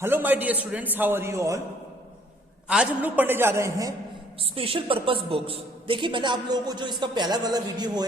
Hello my dear students, how are you all. आज हम लोग पढ़ने जा रहे हैं स्पेशल पर्पस बुक्स। देखिए, मैंने आप लोगों को जो इसका पहला वाला वीडियो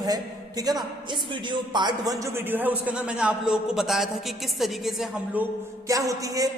है, ठीक है ना। इस वीडियो पार्ट 1 जो वीडियो है उसके अंदर मैंने आप लोगों को बताया था कि किस तरीके से हम लोग, क्या होती है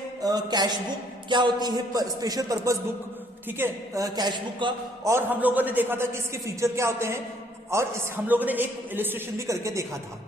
कैश बुक, क्या होती है स्पेशल पर्पस बुक, ठीक है, कैश बुक का। और हम लोगों ने देखा था कि इसके फीचर क्या होते हैं, और हम लोगों ने एक इलिस्ट्रेशन भी करके देखा था।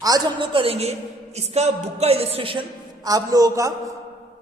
आज हम लोग करेंगे इसका बुक का इलिस्ट्रेशन। आप लोगों का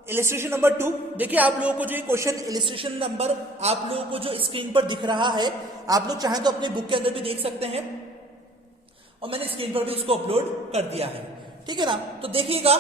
इलिस्ट्रेशन नंबर 2। देखिए, आप लोगों को जो ये क्वेश्चन इलिस्ट्रेशन नंबर आप लोगों को जो स्क्रीन पर दिख रहा है, आप लोग चाहें तो अपने बुक के अंदर भी देख सकते हैं, और मैंने स्क्रीन पर भी इसको अपलोड कर दिया है, ठीक है ना। तो देखिएगा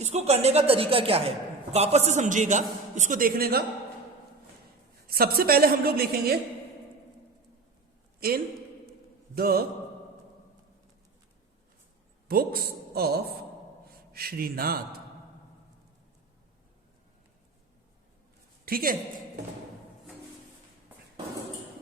इसको करने का तरीका क्या है, वापस से समझिएगा इसको देखने का। सबसे पहले हम लोग लिखेंगे in the books of Shrinath, ठीक है।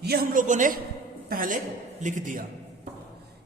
ये हम लोगों ने पहले लिख दिया।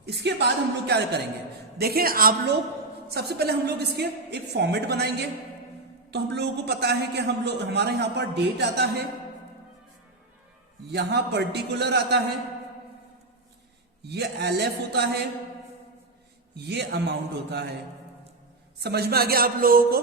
इसके बाद हम लोग क्या करेंगे, देखिए आप लोग, सबसे पहले हम लोग इसके एक फॉर्मेट बनाएंगे। तो हम लोगों को पता है कि हम लोग, हमारा यहां पर डेट आता है, यहां पर्टिकुलर आता है, ये LF होता है, ये अमाउंट होता है। समझ में आ गया आप लोगों को।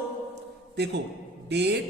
देखो, डेट,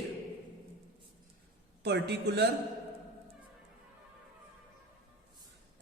पर्टिकुलर,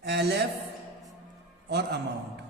LF और अमाउंट,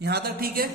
यहां तक ठीक है।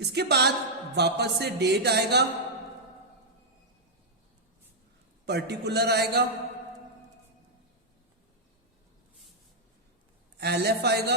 इसके बाद वापस से डेट आएगा, पर्टिकुलर आएगा, LF आएगा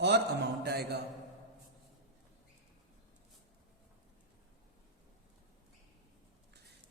और अमाउंट आएगा।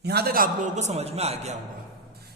यहां तक आप लोगों को समझ में आ गया होगा,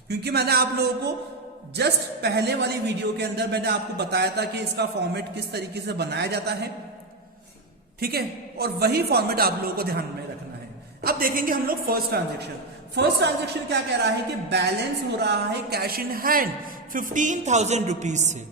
क्योंकि मैंने आप लोगों को जस्ट पहले वाली वीडियो के अंदर मैंने आपको बताया था कि इसका फॉर्मेट किस तरीके से बनाया जाता है, ठीक है। और वही फॉर्मेट आप लोगों को ध्यान में रखना है। अब देखेंगे हम लोग फर्स्ट ट्रांजेक्शन। फर्स्ट ट्रांजेक्शन क्या कह रहा है कि बैलेंस हो रहा है कैश इन हैंड 15,000 रुपीज से,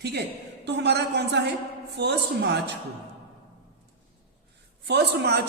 ठीक है। तो हमारा कौन सा है, फर्स्ट मार्च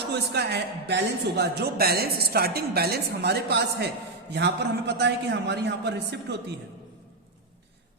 को इसका बैलेंस होगा। जो बैलेंस, स्टार्टिंग बैलेंस हमारे पास है, यहां पर हमें पता है कि हमारी यहां पर रिसिप्ट होती है।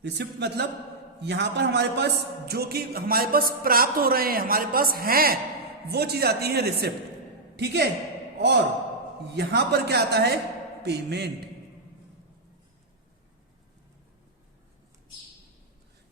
रिसिप्ट मतलब यहां पर हमारे पास जो कि हमारे पास प्राप्त हो रहे हैं, हमारे पास है, वो चीज आती है रिसिप्ट, ठीक है। और यहां पर क्या आता है, पेमेंट।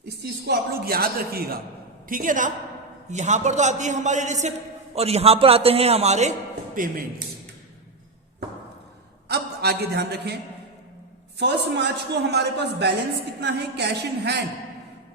इस चीज को आप लोग याद रखिएगा, ठीक है ना। यहां पर तो आती है हमारी रिसिप्ट और यहां पर आते हैं हमारे पेमेंट। अब आगे ध्यान रखें, फर्स्ट मार्च को हमारे पास बैलेंस कितना है, कैश इन हैंड,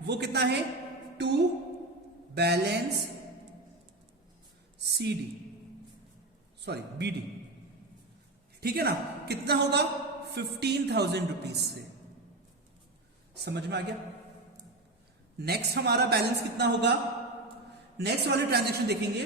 वो कितना है, टू बैलेंस BD, ठीक है ना। कितना होगा, 15,000 रुपीज से। समझ में आ गया। नेक्स्ट हमारा बैलेंस कितना होगा, नेक्स्ट वाले ट्रांजेक्शन देखेंगे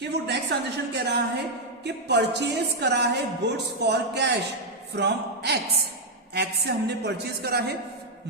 कि वो नेक्स्ट ट्रांजेक्शन कह रहा है कि परचेज करा है goods for cash from x से हमने परचेज करा है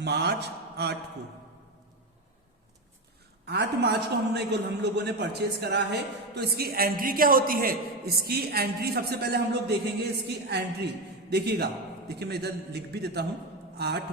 मार्च 8 को। 8 मार्च को हम लोगों ने परचेज करा है। तो इसकी एंट्री क्या होती है, इसकी एंट्री सबसे पहले हम लोग देखेंगे। इसकी एंट्री देखिएगा, देखिए मैं इधर लिख भी देता हूं, 8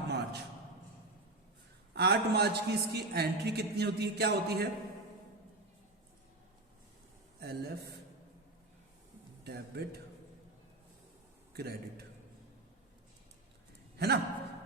मार्च की इसकी एंट्री कितनी होती है, क्या होती है, LF डेबिट क्रेडिट, है ना।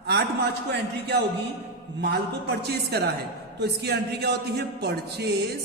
8 मार्च को एंट्री क्या होगी, माल को परचेज करा है, तो इसकी एंट्री क्या होती है, purchase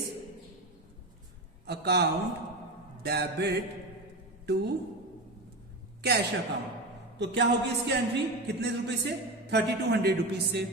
account debit to cash account. तो क्या होगी इसकी एंट्री, कितने रुपए से, 3200 रुपीज से,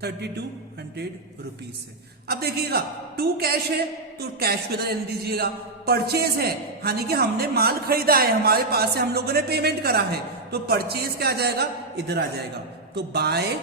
3200 रुपीज से। अब देखिएगा, टू कैश है तो कैश को इधर दीजिएगा, परचेज है यानी कि हमने माल खरीदा है, हमारे पास से हम लोगों ने पेमेंट करा है, तो परचेज क्या आ जाएगा, इधर आ जाएगा। तो बाय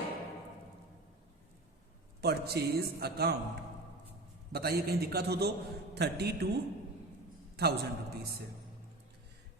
परचेज अकाउंट, बताइए कहीं दिक्कत हो तो, 32,000 रुपीज से।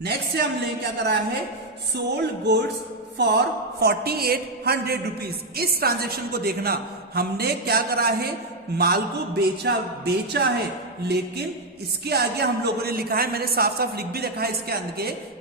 नेक्स्ट से हमने क्या करा है, सोल्ड गुड्स फॉर 4800 रुपीज। इस ट्रांजेक्शन को देखना, हमने क्या करा है, माल को बेचा है, लेकिन इसके आगे हम लोगों ने लिखा है, मैंने साफ साफ लिख भी रखा है इसके अंदर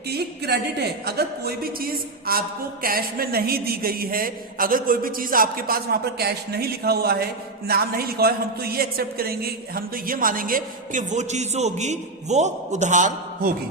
कि ये क्रेडिट है। अगर कोई भी चीज आपको कैश में नहीं दी गई है, अगर कोई भी चीज आपके पास वहां पर कैश नहीं लिखा हुआ है, नाम नहीं लिखा हुआ है, हम तो ये एक्सेप्ट करेंगे, हम तो ये मानेंगे कि वो चीज होगी वो उधार होगी,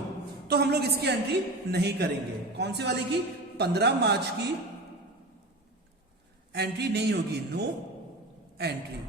तो हम लोग इसकी एंट्री नहीं करेंगे। कौन से वाले की? 15 मार्च की एंट्री नहीं होगी, नो एंट्री।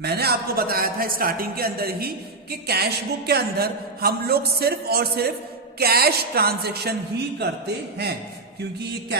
मैंने आपको बताया था स्टार्टिंग के अंदर ही कि कैश बुक के अंदर हम लोग सिर्फ और सिर्फ कैश ट्रांजैक्शन ही करते हैं, क्योंकि ये क्यों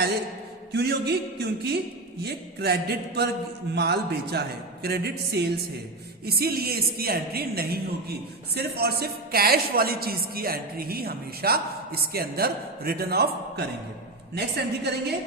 नहीं होगी? क्योंकि ये क्रेडिट पर माल बेचा है, क्रेडिट सेल्स है, इसीलिए इसकी एंट्री नहीं होगी। सिर्फ और सिर्फ कैश वाली चीज की एंट्री ही हमेशा इसके अंदर रिटर्न ऑफ करेंगे। नेक्स्ट एंट्री करेंगे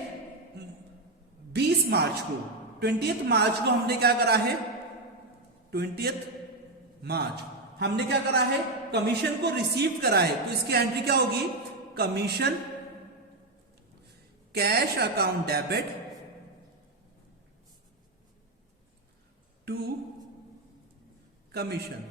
20 मार्च को, 20 मार्च को हमने क्या करा है? 20 मार्च हमने क्या करा है? कमीशन को रिसीव करा है, तो इसकी एंट्री क्या होगी? Commission cash account debit to commission.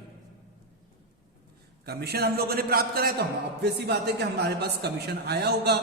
Commission हम लोगों ने प्राप्त करा है, तो हम ऑब्वियस सी बात है कि हमारे पास कमीशन आया होगा,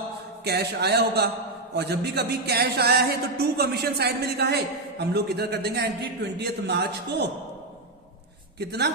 कैश आया होगा, और जब भी कभी कैश आया है तो टू कमीशन साइड में लिखा है, हम लोग इधर कर देंगे एंट्री 20 मार्च को कितना?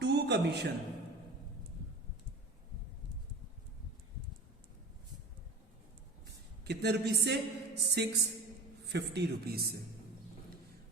2 कमीशन। कितने रुपीज से? 650 रुपीज से।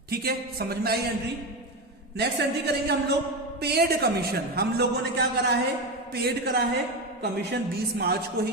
ठीक है, समझ में आई एंट्री। नेक्स्ट एंट्री करेंगे हम लोग पेड कमीशन। हम लोगों ने क्या करा है? पेड करा है कमीशन 20 मार्च को ही।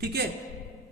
ठीक है,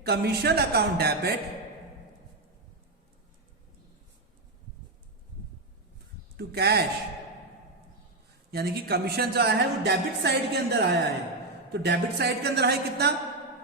commission account debit to cash, यानी कि कमीशन जो आया है वो डेबिट साइड के अंदर आया है, तो डेबिट साइड के अंदर आया कितना?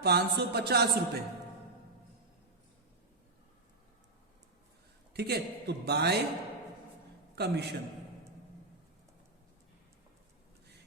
550 रुपए। ठीक है, तो बाय कमीशन।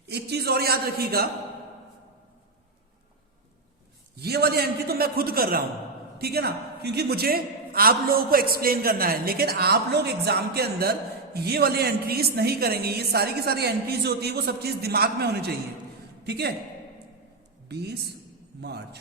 एक चीज और याद रखिएगा, ये वाली एंट्री तो मैं खुद कर रहा हूं, ठीक है ना, क्योंकि मुझे आप लोगों को एक्सप्लेन करना है, लेकिन आप लोग एग्जाम के अंदर ये वाली एंट्रीज नहीं करेंगे। ये सारी की सारी एंट्रीज होती है वो सब चीज दिमाग में होनी चाहिए। ठीक है, 20 मार्च।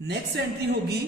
नेक्स्ट एंट्री होगी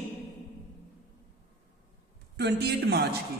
28 मार्च की।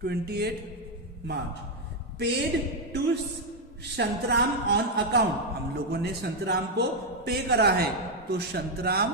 28 March paid to Santram on account. हम लोगों ने संतराम को पे करा है, तो Santram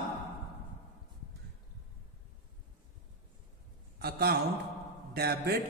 account debit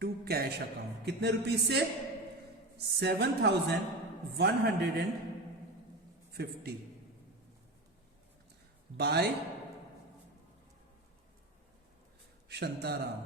to cash account. कितने रुपीज से? 7,150 बाय शांताराम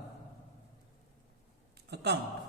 अकाउंट।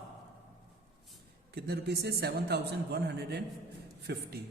कितने रुपीज से? 7,150।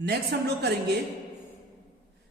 नेक्स्ट हम लोग करेंगे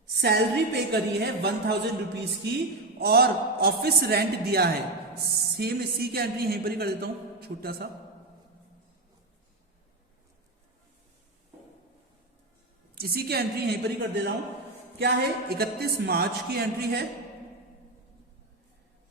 सैलरी पे करी है 1,000 रुपीज की और ऑफिस रेंट दिया है। सेम इसी की एंट्री यहीं पर ही कर देता हूं, छोटा सा। इसी की एंट्री यहीं पर ही कर दे रहा हूं। क्या है? 31 मार्च की एंट्री है।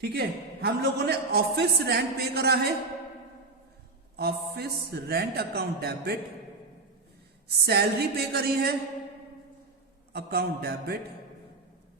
ठीक है, हम लोगों ने ऑफिस रेंट पे करा है, office rent account debit. Salary pay करी है, account debit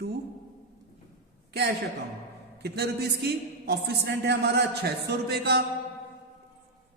to cash account. कितने रुपीस की? ऑफिस रेंट है हमारा 600 रुपए का,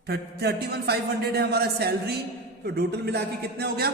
31,500 है हमारा सैलरी, तो टोटल मिला के कितने हो गया?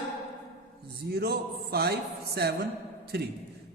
0573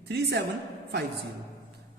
3750।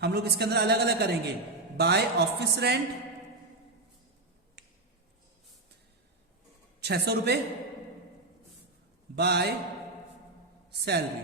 हम लोग इसके अंदर अलग अलग करेंगे। बाय ऑफिस रेंट 600 रुपए, बाय सैलरी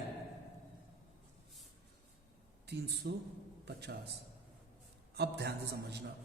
350। अब ध्यान से समझना,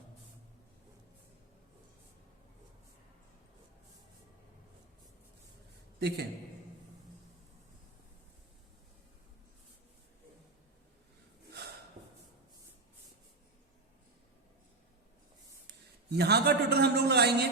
देखें यहां का टोटल हम लोग लगाएंगे,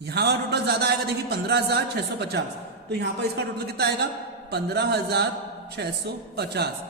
यहां का टोटल ज्यादा आएगा। देखिए 15,650, तो यहां पर इसका टोटल कितना आएगा 15,650।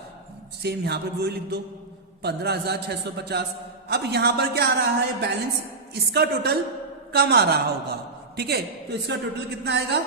सेम यहां पर भी वही लिख दो 15,650। अब यहां पर क्या आ रहा है बैलेंस, इसका टोटल कम आ रहा होगा, ठीक है, तो इसका टोटल कितना आएगा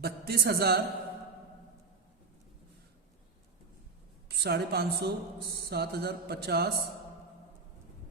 32,550, 7,050,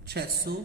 600,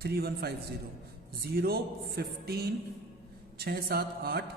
3150, 0, 15, 6, 7, 8,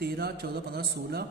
13, 14, 15, 16,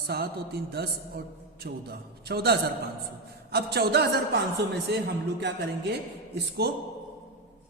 7 और 3 10 और 14,500। अब 14,500 में से हम लोग क्या करेंगे, इसको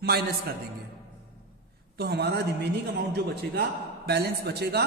माइनस कर देंगे, तो हमारा रिमेनिंग अमाउंट जो बचेगा, बैलेंस बचेगा,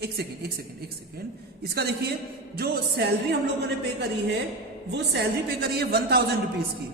एक सेकेंड, इसका देखिए, जो सैलरी हम लोगों ने पे करी है, वो सैलरी पे करी है 1,000 रुपीज की,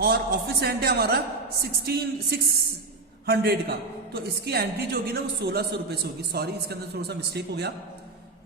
और ऑफिस रेंट है हमारा 600 का, तो इसकी एंट्री जो होगी ना वो 1,600 रुपए से होगी। सॉरी, इसके अंदर थोड़ा सा मिस्टेक हो गया,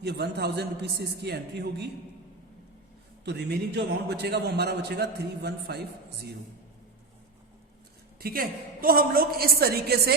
ये 1,000 रुपीज से इसकी एंट्री होगी, तो रिमेनिंग जो अमाउंट बचेगा वो हमारा बचेगा 3,150। ठीक है, तो हम लोग इस तरीके से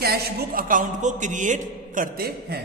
कैश बुक अकाउंट को क्रिएट करते हैं।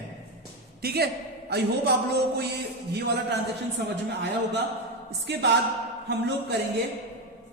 ठीक है, आई होप आप लोगों को ये वाला ट्रांजैक्शन समझ में आया होगा। इसके बाद हम लोग करेंगे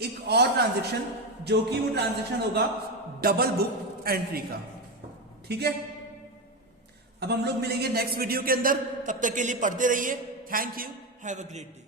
एक और ट्रांजैक्शन, जो कि वो ट्रांजैक्शन होगा डबल बुक एंट्री का। ठीक है, अब हम लोग मिलेंगे नेक्स्ट वीडियो के अंदर, तब तक के लिए पढ़ते रहिए। Thank you, have a great day.